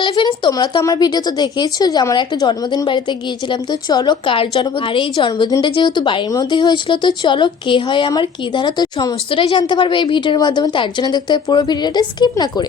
Hello friends, তোমরা তো আমার ভিডিও তো দেখেইছো যে আমার একটা জন্মদিন বাড়িতে গিয়েছিলাম। তো চলো কার জন্মদিন, আর এই জন্মদিনটা যেহেতু বাড়ির মধ্যেই হয়েছিল, তো চলো কে হয় আমার কি ধারা, তো সমস্তটাই জানতে পারবে এই ভিডিওর মাধ্যমে। তার জন্য দেখতে হবে পুরো ভিডিওটা স্কিপ না করে।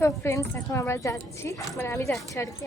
তো ফ্রেন্ডস, এখন আমরা যাচ্ছি, মানে আমি যাচ্ছি আর কি।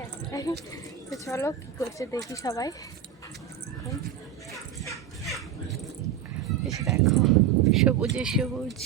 তো চলো কি করছে দেখি সবাই। দেখো সবুজে সবুজ।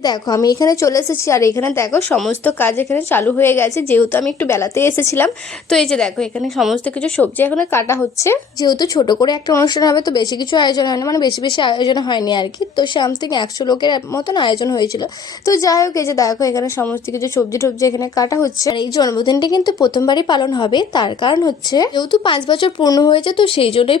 দেখো আমি এখানে চলে এসেছি, আর এখানে দেখো সমস্ত কাজ এখানে চালু হয়ে গেছে, যেহেতু আমি একটু বেলাতে এসেছিলাম। তো এই যে দেখো এখানে সমস্ত কিছু সবজি এখানে কাটা হচ্ছে, যেহেতু ছোট করে একটা অনুষ্ঠান হবে তো বেশি কিছু আয়োজন হয় না, মানে বেশি বেশি আয়োজন হয়নি আর কি। তো সামথিং 100 লোকের মতন আয়োজন হয়েছিল। তো যাই হোক, এই যে দেখো এখানে সমস্ত কিছু সবজি টবজি এখানে কাটা হচ্ছে। আর এই জন্মদিনটা কিন্তু প্রথমবারই পালন হবে, তার কারণ হচ্ছে যেহেতু 5 বছর পূর্ণ হয়েছে, তো সেই জন্যই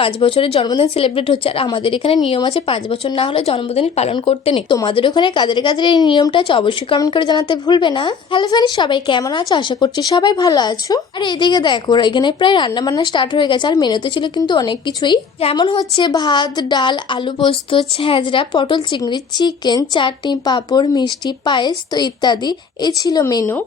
5 বছরের জন্মদিন সেলিব্রেট হচ্ছে। আর আমাদের এখানে নিয়ম আছে 5 বছর না হলে জন্মদিন পালন করতে নেই। তোমাদের ওখানে কাদের কাদের এই নিয়মটা আছে অবশ্যই কমেন্ট করে জানাতে ভুলবে না। হ্যালো ফ্রেন্ডস, সবাই কেমন আছো? আশা করছি সবাই ভালো আছো। আর এইদিকে দেখো এখানে প্রায় রান্না বান্না স্টার্ট হয়ে গেছে। আর মেনুতে ছিল কিন্তু অনেক কিছুই, যেমন হচ্ছে ভাত, ডাল, আলু পোস্ত, ছেঁচড়া, পটল চিংড়ি, চিকেন, চাটনি, পাঁপড়, মিষ্টি, পায়েস তো ইত্যাদি। এই ছিল মেনু।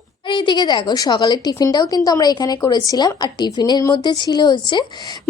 আর এইদিকে দেখো সকালের টিফিনটাও কিন্তু আমরা এখানে করেছিলাম। আর টিফিনের মধ্যে ছিল হচ্ছে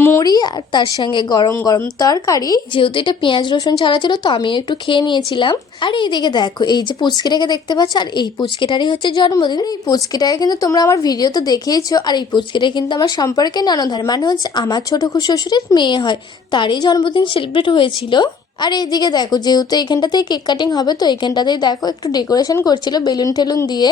মুড়ি আর তার সঙ্গে গরম গরম তরকারি। যেহেতু এটা পেঁয়াজ রসুন ছাড়া ছিল, তো আমিও একটু খেয়ে নিয়েছিলাম। আর এইদিকে দেখো এই যে পুচকিটাকে দেখতে পাচ্ছ, আর এই পুচকিটারই হচ্ছে জন্মদিন। এই পুচকিটাকে কিন্তু তোমরা আমার ভিডিওতে দেখেইছো। আর এই পুচকিটা কিন্তু আমার সম্পর্কে ননদ হয়, মানে হচ্ছে আমার ছোট শ্বশুরের মেয়ে হয়, তারই জন্মদিন সেলিব্রেট হয়েছিল। আর এইদিকে দেখো যেহেতু এখানটাতেই কেক কাটিং হবে, তো এখানটাতেই দেখো একটু ডেকোরেশন করছিল বেলুন টেলুন দিয়ে।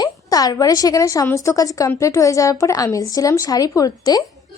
তারপরে সেখানে সমস্ত কাজ কমপ্লিট হয়ে যাওয়ার পর আমি এসেছিলাম শাড়ি পরতে।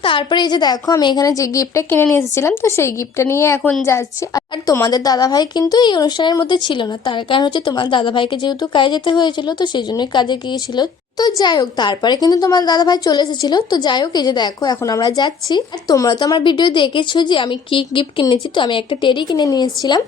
তারপরে এই যে দেখো আমি এখানে যে গিফটটা কিনে নিয়ে এসেছিলাম, তো সেই গিফটটা নিয়ে এখন যাচ্ছি। আর তোমাদের দাদাভাই কিন্তু এই অনুষ্ঠানের মধ্যে ছিল না, তার কারণ হচ্ছে তোমার দাদাভাইকে যেহেতু কাজে যেতে হয়েছিল, তো সেই জন্যই কাজে গিয়েছিল। তো যাই হোক, তারপরে কিন্তু তোমার দাদাভাই চলে এসেছিল। তো যাই হোক, এই যে দেখো এখন আমরা যাচ্ছি। আর তোমরা তো আমার ভিডিও দেখেছো যে আমি কি গিফট কিনেছি। তো আমি একটা টেডি কিনে নিয়ে এসেছিলাম।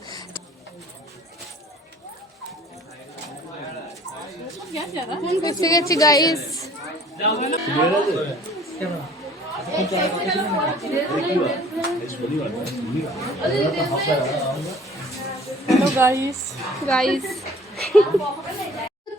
এসে গেছি গাইস।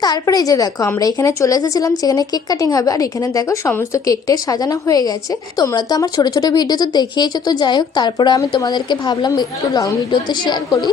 তারপরে এই যে দেখো আমরা এখানে চলে এসেছিলাম, সেখানে কেক কাটিং হবে। আর এখানে দেখো সমস্ত কেকটাই সাজানো হয়ে গেছে। তোমরা তো আমার ছোট ছোট ভিডিও তো দেখিয়েছো। তো যাই হোক, তারপরে আমি তোমাদেরকে ভাবলাম একটু লং ভিডিওতে শেয়ার করি।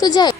তো যাই হোক,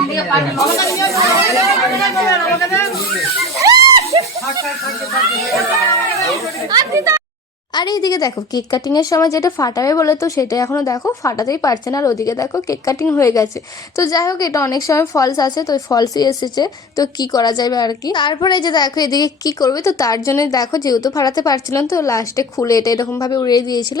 আর এইদিকে দেখো কেক কাটিং এর সময় যেটা ফাটাবে বলে, তো সেটা এখনো দেখো ফাটাতেই পারছে না। আর ওদিকে দেখো কেক কাটিং হয়ে গেছে। তো যাই হোক, এটা অনেক সময় ফলস আছে, তো ফলসই এসেছে, তো কি করা যাবে আর কি। তারপরে এই যে দেখো এদিকে কি করবে, তো তার জন্য দেখো যেহেতু ফাটাতে পারছিলাম, তো লাস্টে খুলে এটা এরকম ভাবে উড়িয়ে দিয়েছিল।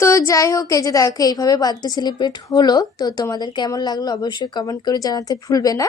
তো যাই হোক, এই যে দেখো এইভাবে বার্থডে সেলিব্রেট হলো। তো তোমাদের কেমন লাগলো অবশ্যই কমেন্ট করে জানাতে ভুলবে না।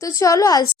তো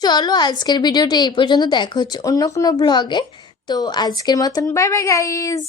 চলো আজকের ভিডিওটি এই পর্যন্ত, দেখা হচ্ছে অন্য কোনো ব্লগে। তো আজকের মতন বাই বাই গাইজ।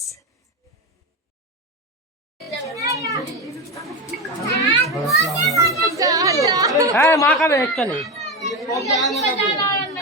হ্যাঁ মা খাবে একটা নেই।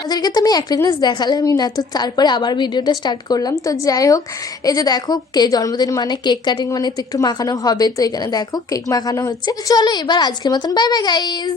ওদেরকে তো আমি একটা জিনিস দেখালামই না, তো তারপরে আবার ভিডিওটা স্টার্ট করলাম। তো যাই হোক, এই যে দেখো জন্মদিন মানে কেক কাটিং মানে তো একটু মাখানো হবে। তো এখানে দেখো কেক মাখানো হচ্ছে। তো চলো এবার আজকের মতন বাই বাই গাইজ।